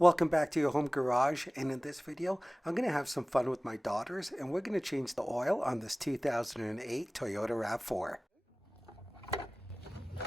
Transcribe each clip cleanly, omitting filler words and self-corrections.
Welcome back to your home garage, and in this video I'm going to have some fun with my daughters and we're going to change the oil on this 2008 Toyota Rav4.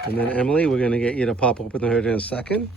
And then Emily, we're going to get you to pop open the hood in a second.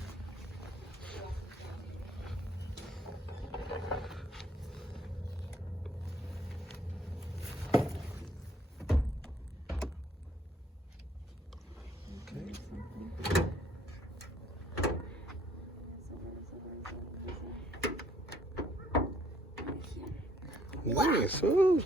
Nice. Ooh.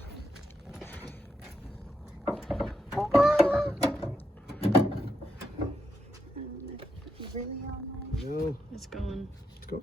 Really on that? No. It's going. Let's go.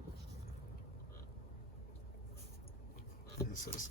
This is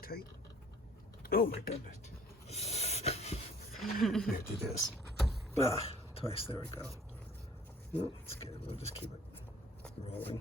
tight. Oh my goodness. Here, do this. Twice. There we go. No, it's good. We'll just keep it rolling.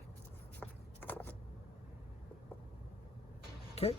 Okay.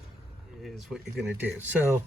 Is what you're gonna do. So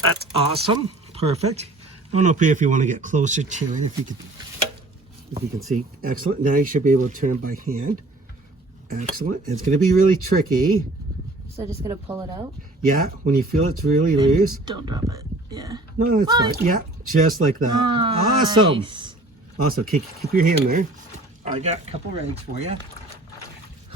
that's awesome. Perfect. I don't know if you want to get closer to it, if you can see. Excellent. Now you should be able to turn it by hand. Excellent. It's going to be really tricky. So just gonna pull it out? Yeah, when you feel it's really loose. Don't drop it. Yeah. No, that's fine. Yeah, just like that. Nice. Awesome. Awesome. Keep your hand there. I got a couple rags for you.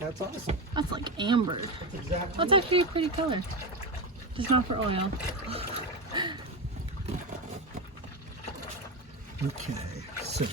That's awesome. That's like amber. That's exactly. That's actually a pretty color. Just not for oil. Okay, so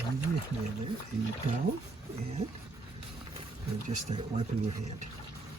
bring your hand there, and you go, and just start wiping your hand.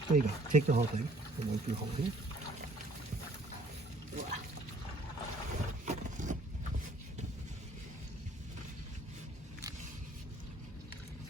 There you go. Take the whole thing and wipe your whole hand.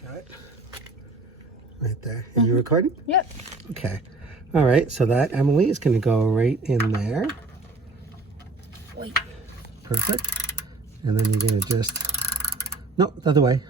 Got it? Right there. Are you recording? Yep. Okay. All right. So that, Emily, is going to go right in there. Wait. Perfect. And then you're going to just... No, the other way.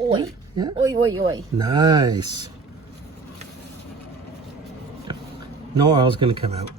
Oi. Yeah. Oi, oi, oi. Nice. No oil's going to come out.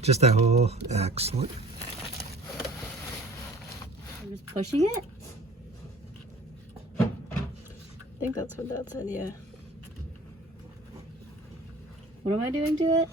Just that whole... Excellent. I'm just pushing it? I think that's what that said, yeah. What am I doing to it?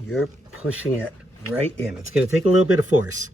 You're pushing it right in. It's going to take a little bit of force.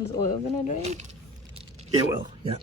Is oil gonna drain? It will, yeah.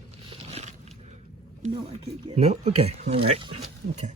No, I can't get it. No? Okay. All right. Okay.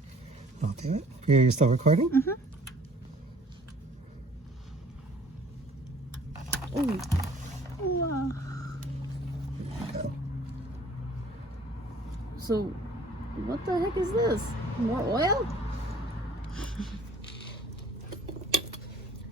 I'll do it. You're still recording? Mm-hmm. There Wow. you go. So, what the heck is this? More oil?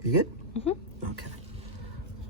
You good? Mm-hmm. Okay.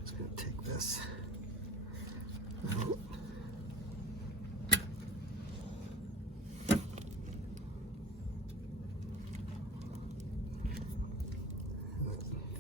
Just going to take this out.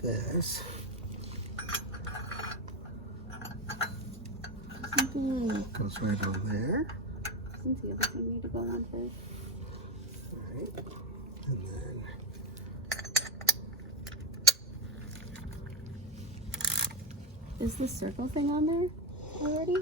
This. Goes right on there. Since the other thing need to go on first. Alright. And then Is the circle thing on there already?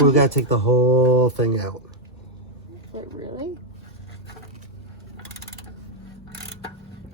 we gotta take the whole thing out. Wait, really?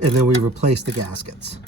And then we replace the gaskets.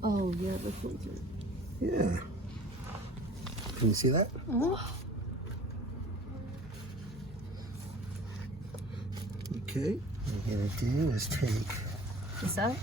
Oh, yeah, the filter. Yeah. Can you see that? Oh. Okay. What we're gonna do is take Is that?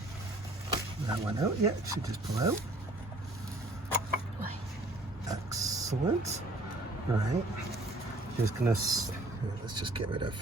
that one out. Yeah, it should just pull out. Why? Excellent. All right. Just gonna, here, let's just get rid of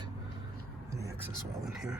any excess oil in here.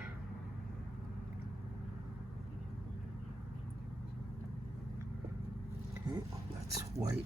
Okay, that's white.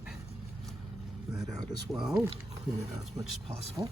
that out as well. Clean it out as much as possible.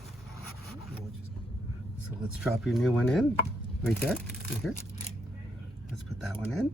So let's drop your new one in, right there, right here. Let's put that one in.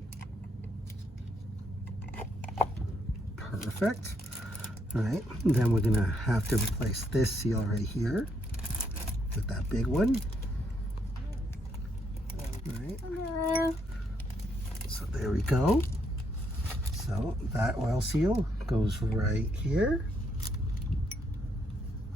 Perfect. All right, then we're gonna have to replace this seal right here with that big one. All right. So there we go. So that oil seal goes right here,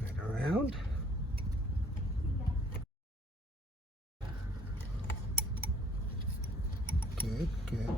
right around. Good, good.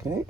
Okay.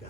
Go.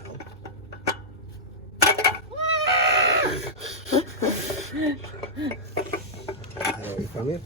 That away from you.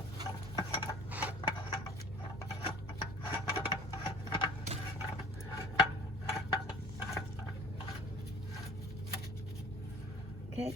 Okay.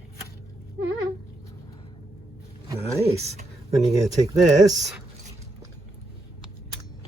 Nice. Then you're going to take this,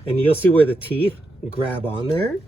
and you'll see where the teeth grab on there.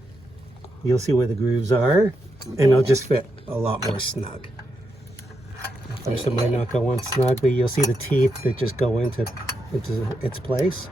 You'll see where the grooves are, and it'll just fit a lot more snug. At first it might not go on snug, but you'll see the teeth that just go into its place.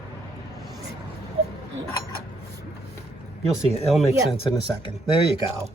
You'll see it. It'll make sense in a second. There you go.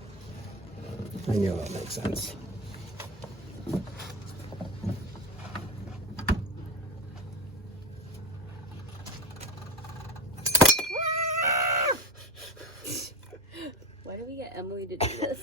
I knew it'll make sense. Why do we get Emily to do this?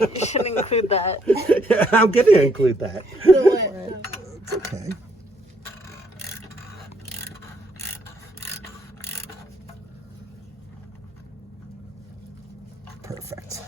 You shouldn't include that. Yeah, I'm going to include that. It's okay. Perfect.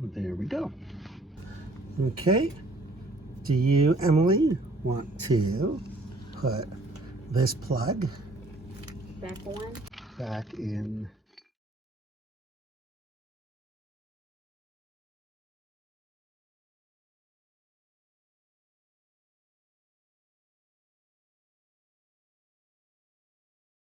There we go. Okay. Do you, Emily, want to put this plug back in?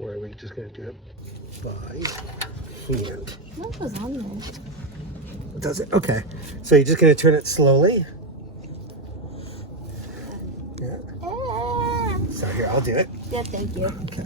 Or are we just going to do it by hand? What was on there? Does it? Okay. So you're just going to turn it slowly? Yeah. So here, I'll do it. Yeah, thank you. Okay.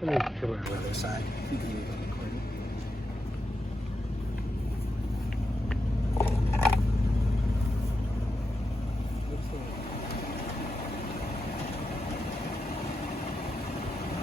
Let me come around the other side. You can leave it recording.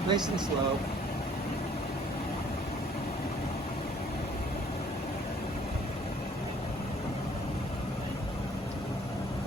Nice and slow.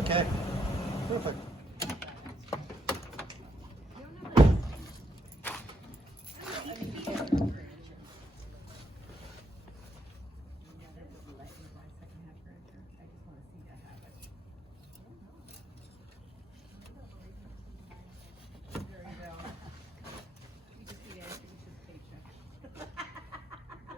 Okay. Perfect.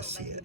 you see it.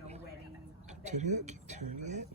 Keep turning it, keep turning it.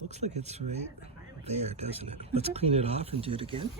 Looks like it's right there, doesn't it? Let's clean it off and do it again.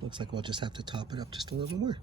Looks like we'll just have to top it up just a little more.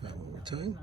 Try it one more time.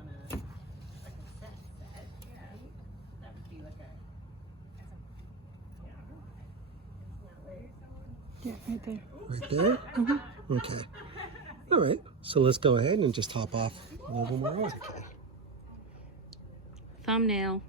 Yeah, right there. Right there? Mm-hmm. Okay. All right. So let's go ahead and just top off a little bit more. Okay. Thumbnail.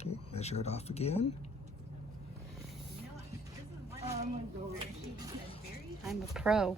Okay, measure it off again. I'm a pro.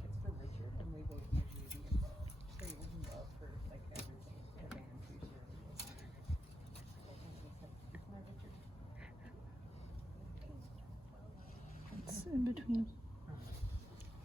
It's in between.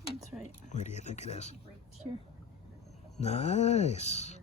That's right. Where do you think it is? Here. Nice.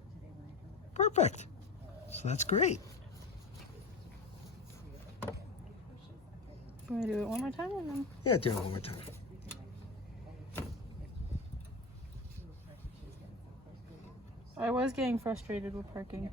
Perfect. So that's great. You want to do it one more time or no? Yeah, do it one more time. I was getting frustrated with parking.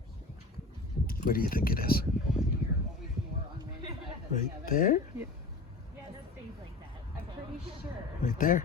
Where do you think it is? Right there? Yeah. Right there?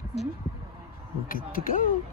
We're good to go.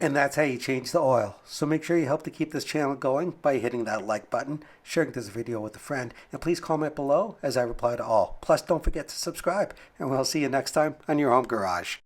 And that's how you change the oil. So make sure you help to keep this channel going by hitting that like button, sharing this video with a friend, and please comment below as I reply to all. Plus, don't forget to subscribe, and we'll see you next time on Your Home Garage.